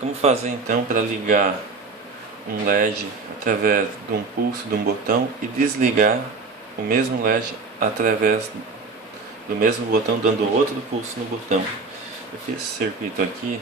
Como fazer então para ligar um LED através de um pulso de um botão e desligar o mesmo LED através do mesmo botão, dando outro pulso no botão? Eu fiz esse circuito aqui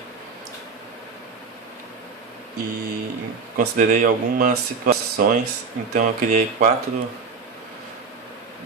e considerei algumas situações, então eu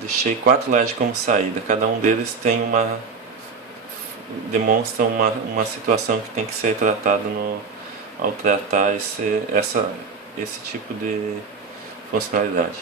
deixei quatro LEDs como saída. Cada um deles demonstra uma situação que tem que ser tratada ao tratar esse tipo de funcionalidade.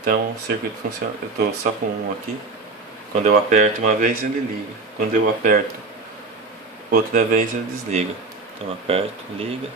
Então o circuito funciona. Eu estou só com um aqui. Quando eu aperto uma vez ele liga. Quando eu aperto outra vez ele desliga. Então aperto, liga,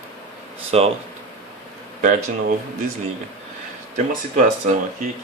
solto, aperto de novo, desliga. Tem uma situação aqui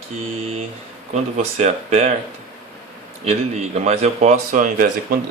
que quando você aperta ele liga, mas eu posso, ao invés de quando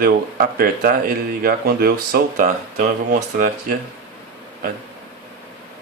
eu apertar, ele ligar quando eu soltar. Então eu vou mostrar aqui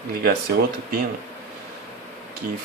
ligar esse outro pino que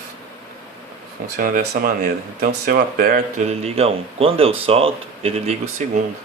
funciona dessa maneira. Então se eu aperto, ele liga um. Quando eu solto, ele liga o segundo.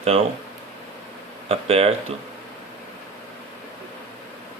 Então aperto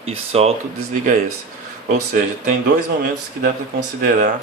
e solto, desliga esse. Ou seja, tem dois momentos que dá para considerar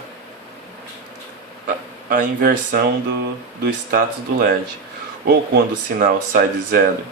a inversão do status do LED. Ou quando o sinal sai de 0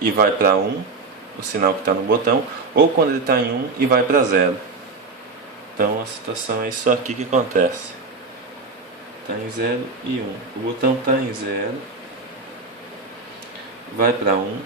e vai para 1, o sinal que está no botão, ou quando ele está em 1 e vai para 0. Então a situação é isso aqui que acontece. Está em 0 e 1. O botão está em 0, vai para 1,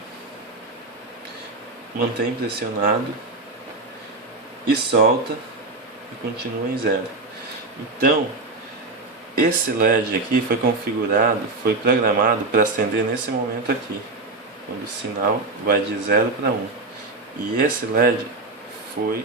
mantém pressionado e solta e continua em 0. Então esse LED aqui foi programado para acender nesse momento aqui, quando o sinal vai de 0 para 1. E esse LED foi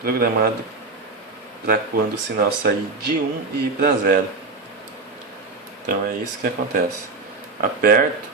programado para quando o sinal sair de 1 e ir para 0. Então é isso que acontece. Aperto.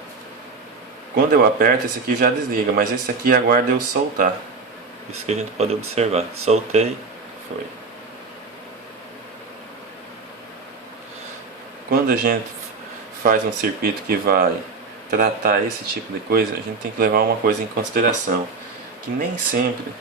Quando eu aperto, esse aqui já desliga, mas esse aqui aguarda eu soltar. Isso que a gente pode observar. Soltei, foi. Quando a gente faz um circuito que vai tratar esse tipo de coisa, a gente tem que levar uma coisa em consideração, que nem sempre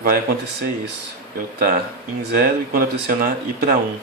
vai acontecer isso. Eu estar em 0 e quando eu pressionar ir para 1,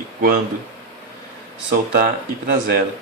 e quando soltar ir para 0.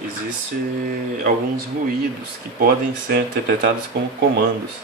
Existem alguns ruídos que podem ser interpretados como comandos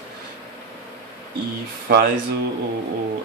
e faz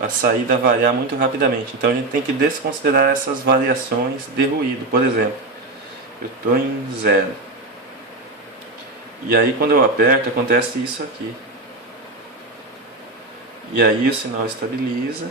a saída variar muito rapidamente. Então a gente tem que desconsiderar essas variações de ruído. Por exemplo, eu estou em 0 e aí quando eu aperto acontece isso aqui, e aí o sinal estabiliza.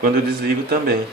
Quando eu desligo também.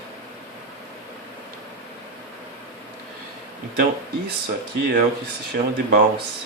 Então isso aqui é o que se chama de bounce.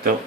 Então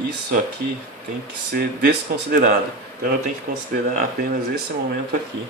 isso aqui tem que ser desconsiderado. Então eu tenho que considerar apenas esse momento aqui.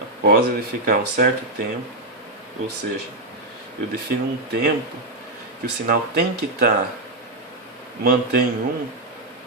Após ele ficar um certo tempo, ou seja, eu defino um tempo que o sinal tem que estar mantém 1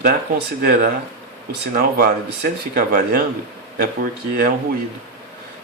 para considerar o sinal válido. Se ele ficar variando, é porque é um ruído.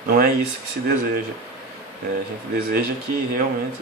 Não é isso que se deseja. A gente deseja que realmente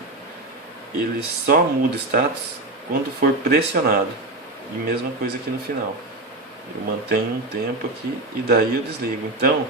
ele só muda status quando for pressionado. E mesma coisa aqui no final. Eu mantenho um tempo aqui e daí eu desligo. Então,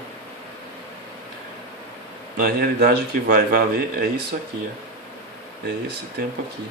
na realidade o que vai valer é isso aqui, ó. É esse tempo aqui.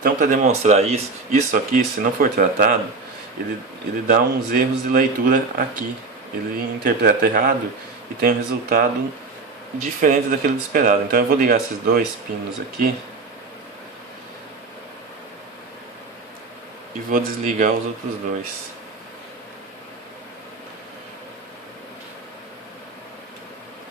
Então, para demonstrar isso aqui, se não for tratado, ele dá uns erros de leitura aqui. Ele interpreta errado e tem um resultado diferente daquele do esperado. Então eu vou ligar esses dois pinos aqui e vou desligar os outros dois.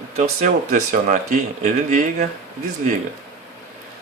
Então se eu pressionar aqui, ele liga e desliga.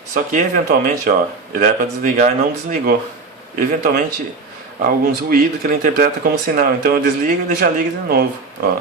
Só que eventualmente, ó, ele era para desligar e não desligou. Eventualmente há alguns ruídos que ele interpreta como sinal. Então eu desligo e ele já liga de novo, ó.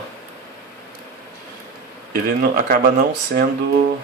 Ele não, acaba não sendo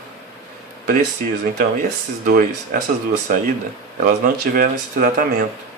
preciso. Então essas duas saídas, elas não tiveram esse tratamento.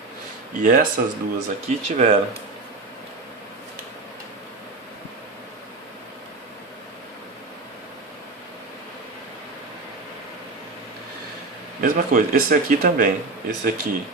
E essas duas aqui tiveram. Mesma coisa, esse aqui também. Esse aqui,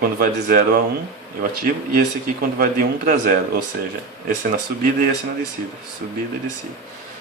quando vai de 0 a 1, eu ativo. E esse aqui quando vai de 1 para 0. Ou seja, esse na subida e esse na descida. Subida e descida.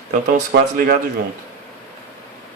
Então estão os quatro ligados juntos.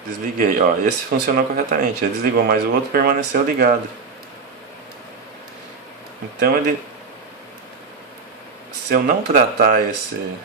Desliguei. Ó, esse funcionou corretamente. Ele desligou, mas o outro permaneceu ligado. Então se eu não tratar esse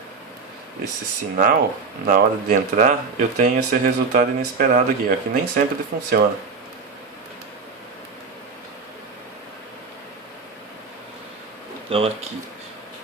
sinal na hora de entrar, eu tenho esse resultado inesperado aqui, ó, que nem sempre ele funciona.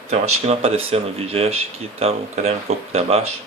Então acho que não apareceu no vídeo, acho que estava o caderno um pouco para baixo,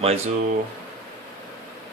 mas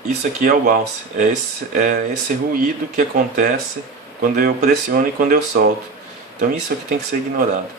isso aqui é o bounce, é esse ruído que acontece quando eu pressiono e quando eu solto. Então isso aqui tem que ser ignorado.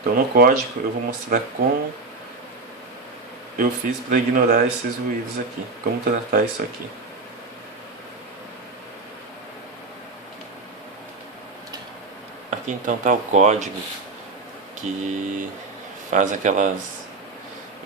Então no código eu vou mostrar como eu fiz para ignorar esses ruídos aqui, como tratar isso aqui. Aqui então está o código que faz aquelas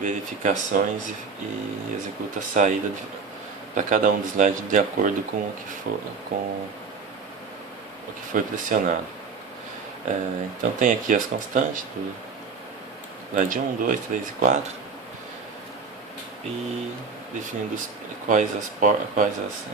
verificações e executa a saída para cada um dos LEDs de acordo com o que foi pressionado. Então tem aqui as constantes do LED 1, 2, 3 e 4 e definindo quais as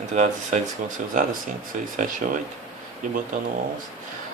entradas e saídas que vão ser usadas, 5, 6, 7, 8 e botando 11.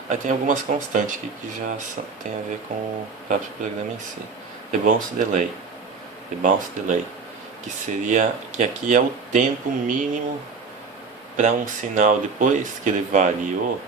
Aí tem algumas constantes que já tem a ver com o próprio programa em si. The bounce delay, que aqui é o tempo mínimo para um sinal depois que ele variou.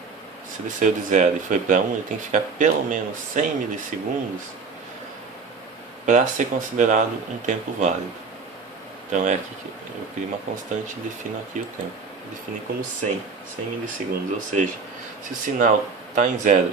Se ele saiu de 0 e foi para 1, ele tem que ficar pelo menos 100 milissegundos para ser considerado um tempo válido. Então é aqui que eu crio uma constante e defino aqui o tempo. Defini como 100 milissegundos, ou seja, se o sinal está em 0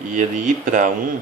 e ele ir para 1,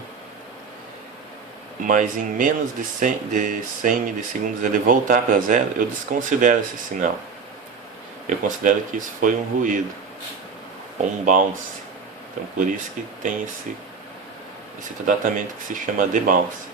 mas em menos de 100 milissegundos ele voltar para 0, eu desconsidero esse sinal. Eu considero que isso foi um ruído, ou um bounce. Então por isso que tem esse tratamento que se chama debounce.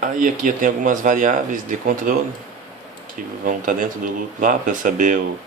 Aí aqui eu tenho algumas variáveis de controle que vão estar dentro do loop lá para saber o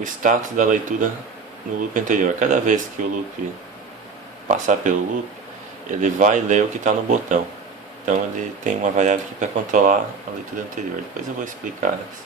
status da leitura no loop anterior. Cada vez que o loop passar pelo loop, ele vai ler o que está no botão. Então ele tem uma variável aqui para controlar a leitura anterior. Depois eu vou explicar essa.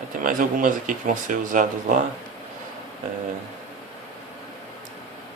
Aí tem mais algumas aqui que vão ser usadas lá.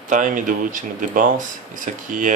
Time do último debounce. Isso aqui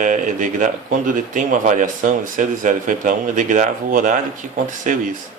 quando ele tem uma variação, ele saiu de 0 e foi para 1, ele grava o horário que aconteceu isso.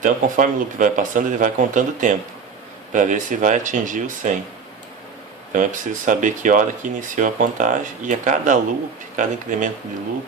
Então conforme o loop vai passando, ele vai contando o tempo para ver se vai atingir o 100. Então é preciso saber que hora que iniciou a contagem, e a cada loop, cada incremento de loop,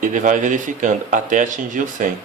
ele vai verificando até atingir o 100.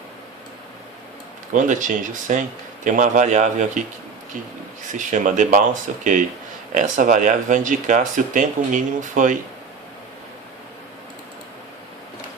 Quando atinge o 100, tem uma variável aqui que se chama debounce, ok. Essa variável vai indicar se o tempo mínimo foi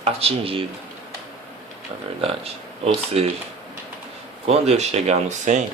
atingido, na verdade. Ou seja, quando eu chegar no 100,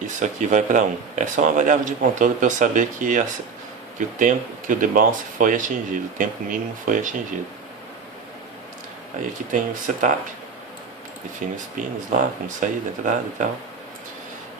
isso aqui vai para 1. Essa é uma variável de controle para eu saber que o tempo que o debounce foi atingido, o tempo mínimo foi atingido. Aí aqui tem o setup, define os pinos lá, como saída, entrada e tal.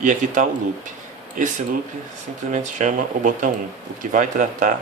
E aqui está o loop. Esse loop simplesmente chama o botão 1, o que vai tratar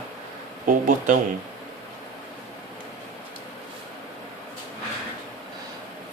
o botão 1.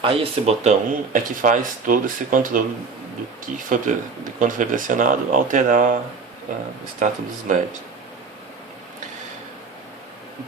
Aí esse botão 1 é que faz todo esse controle do que foi, de quando foi pressionado, alterar o status dos LEDs.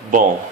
Bom,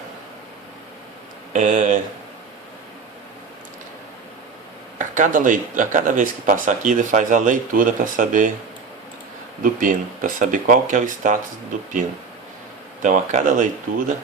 a cada vez que passar aqui, ele faz a leitura para saber do pino, para saber qual que é o status do pino. Então a cada leitura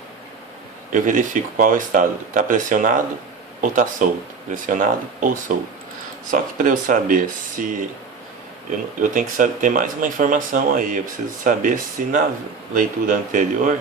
eu verifico qual é o estado, está pressionado ou está solto, pressionado ou solto. Só que para eu saber se eu tenho que ter mais uma informação aí, eu preciso saber se na leitura anterior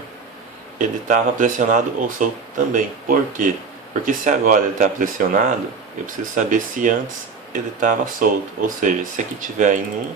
ele estava pressionado ou solto também. Por quê? Porque se agora ele está pressionado, eu preciso saber se antes ele estava solto. Ou seja, se aqui tiver em 1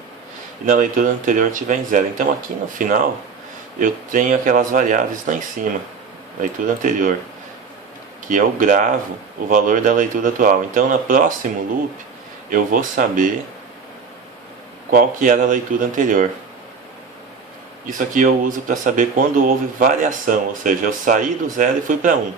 e na leitura anterior tiver em 0. Então aqui no final eu tenho aquelas variáveis lá em cima, leitura anterior, que eu gravo o valor da leitura atual. Então no próximo loop eu vou saber qual que era a leitura anterior. Isso aqui eu uso para saber quando houve variação, ou seja, eu saí do 0 e fui para 1.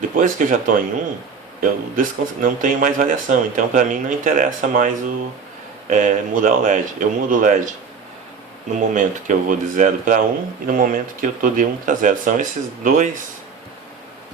Depois que eu já estou em 1, eu não tenho mais variação, então para mim não interessa mais mudar o LED. Eu mudo o LED no momento que eu vou de 0 para 1 e no momento que eu estou de 1 para 0. São esses dois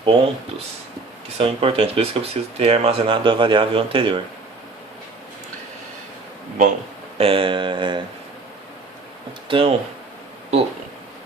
pontos que são importantes, por isso que eu preciso ter armazenado a variável anterior. Bom, então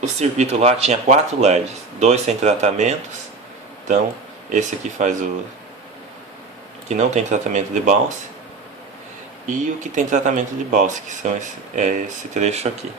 o circuito lá tinha 4 LEDs, 2 sem tratamentos. Então esse aqui faz o que não tem tratamento de bounce e o que tem tratamento de bounce, que são esse trecho aqui.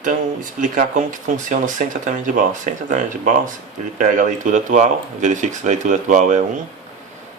Então, explicar como que funciona sem tratamento de bounce. Sem tratamento de bounce, ele pega a leitura atual, verifica se a leitura atual é 1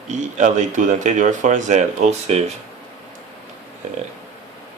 e a leitura anterior for 0, ou seja,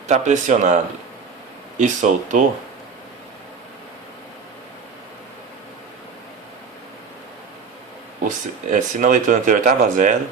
está pressionado e soltou, se na leitura anterior estava 0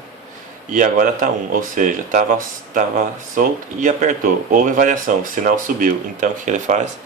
e agora está 1, ou seja, estava solto e apertou, houve variação, o sinal subiu. Então o que ele faz?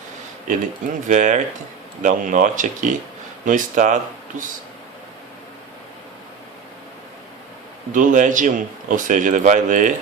Ele inverte, dá um note aqui no status do LED 1, ou seja, ele vai ler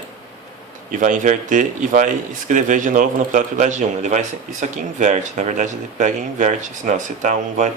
e vai inverter e vai escrever de novo no próprio LED 1. Isso aqui inverte, na verdade ele pega e inverte o sinal. Se está 1 vai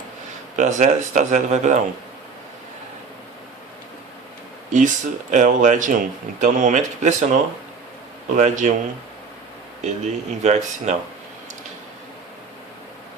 para 0, se está 0 vai para 1. Isso é o LED 1. Então no momento que pressionou o LED 1, ele inverte o sinal.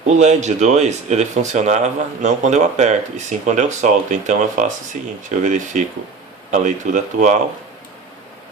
O LED 2, ele funcionava não quando eu aperto, e sim quando eu solto. Então eu faço o seguinte, eu verifico a leitura atual.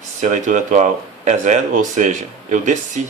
Se a leitura atual é 0, ou seja, eu desci,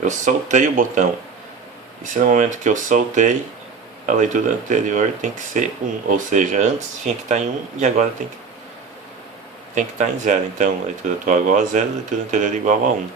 eu soltei o botão. E se no momento que eu soltei, a leitura anterior tem que ser 1, ou seja, antes tinha que estar em 1 e agora tem que estar em 0. Então a leitura atual é igual a 0, a leitura anterior é igual a 1.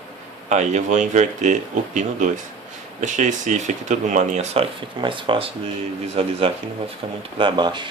Aí eu vou inverter o pino 2. Deixei esse if aqui tudo numa linha só, que fica mais fácil de visualizar aqui, não vai ficar muito para baixo.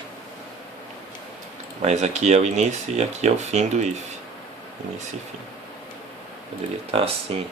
Mas aqui é o início e aqui é o fim do if. Início e fim. Poderia estar assim.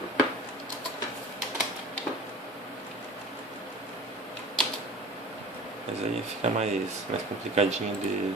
Mas aí fica mais complicadinho de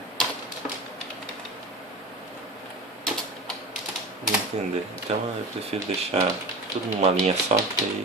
entender. Então eu prefiro deixar tudo numa linha só, que aí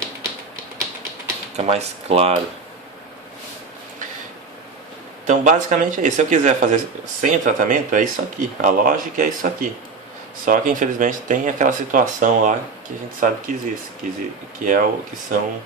fica mais claro. Então basicamente é isso. Se eu quiser fazer sem tratamento, é isso aqui. A lógica é isso aqui. Só que infelizmente tem aquela situação lá que a gente sabe que existe, que são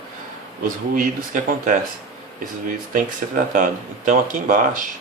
os ruídos que acontecem. Esses ruídos têm que ser tratados. Então aqui embaixo,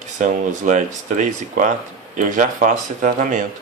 que são os LEDs 3 e 4, eu já faço esse tratamento.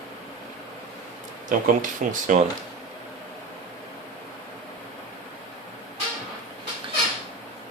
Então como que funciona?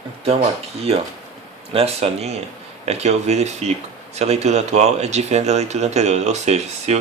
Então aqui, ó, nessa linha é que eu verifico se a leitura atual é diferente da leitura anterior, ou seja, se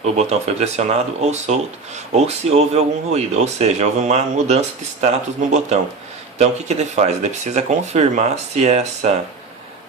o botão foi pressionado ou solto, ou se houve algum ruído, ou seja, houve uma mudança de status no botão. Então o que ele faz? Ele precisa confirmar se essa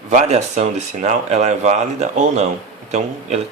variação de sinal ela é válida ou não. Então ele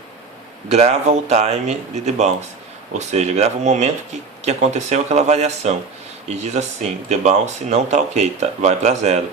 grava o time de debounce, ou seja, grava o momento que aconteceu aquela variação e diz assim: debounce não está ok, vai para 0.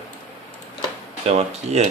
Então aqui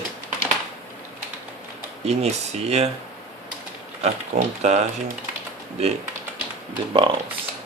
inicia a contagem de debounce.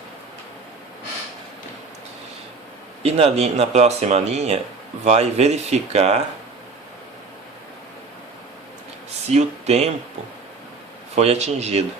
E na próxima linha vai verificar se o tempo foi atingido.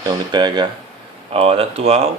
Então ele pega a hora atual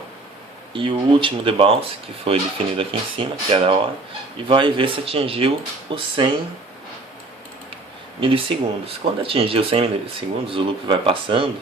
e o último debounce, que foi definido aqui em cima, que era a hora, e vai ver se atingiu os 100 milissegundos. Quando atingir os 100 milissegundos, o loop vai passando,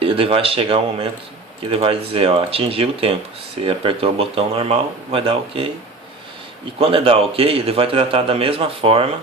ele vai chegar um momento que ele vai dizer, ó, atingiu o tempo. Se apertou o botão normal, vai dar ok. E quando ele dá ok, ele vai tratar da mesma forma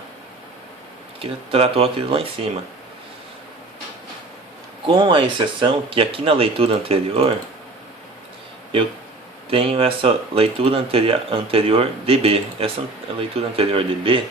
que tratou aquilo lá em cima. Com a exceção que aqui na leitura anterior eu tenho essa leitura anterior DB. Essa leitura anterior DB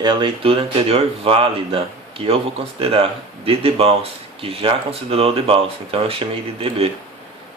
é a leitura anterior válida, que eu vou considerar de debounce, que já considerou o debounce, então eu chamei de DB,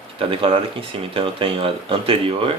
que está declarado aqui em cima. Então eu tenho a anterior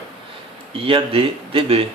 e a de DB,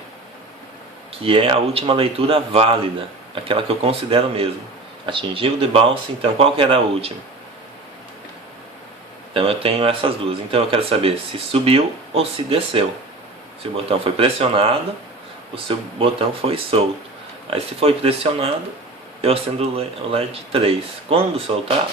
que é a última leitura válida, aquela que eu considero mesmo. Atingiu o debounce, então qual que era a última? Então eu tenho essas duas. Então eu quero saber se subiu ou se desceu. Se o botão foi pressionado ou se o botão foi solto. Aí se foi pressionado, eu acendo o LED 3. Quando soltar,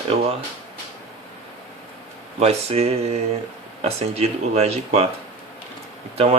vai ser acendido o LED 4. Então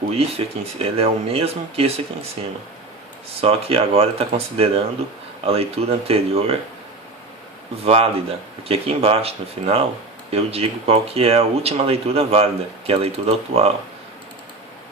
o if aqui ele é o mesmo que esse aqui em cima. Só que agora está considerando a leitura anterior válida, porque aqui embaixo no final eu digo qual que é a última leitura válida, que é a leitura atual,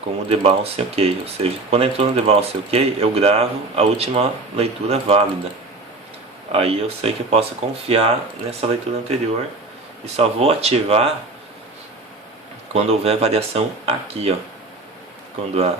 como o debounce ok. Ou seja, quando entrou no debounce ok, eu gravo a última leitura válida. Aí eu sei que eu posso confiar nessa leitura anterior e só vou ativar quando houver variação aqui, ó, quando a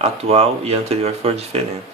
atual e a anterior for diferente.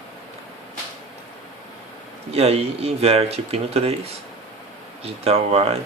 E aí inverte o pino 3, digitar o Y,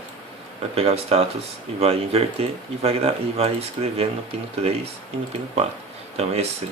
vai pegar o status e vai inverter e vai escrever no pino 3 e no pino 4. Então esse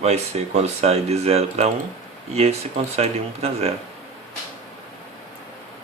vai ser quando sai de 0 para 1 e esse quando sai de 1 para 0.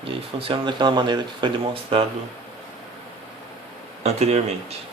E aí funciona daquela maneira que foi demonstrado anteriormente.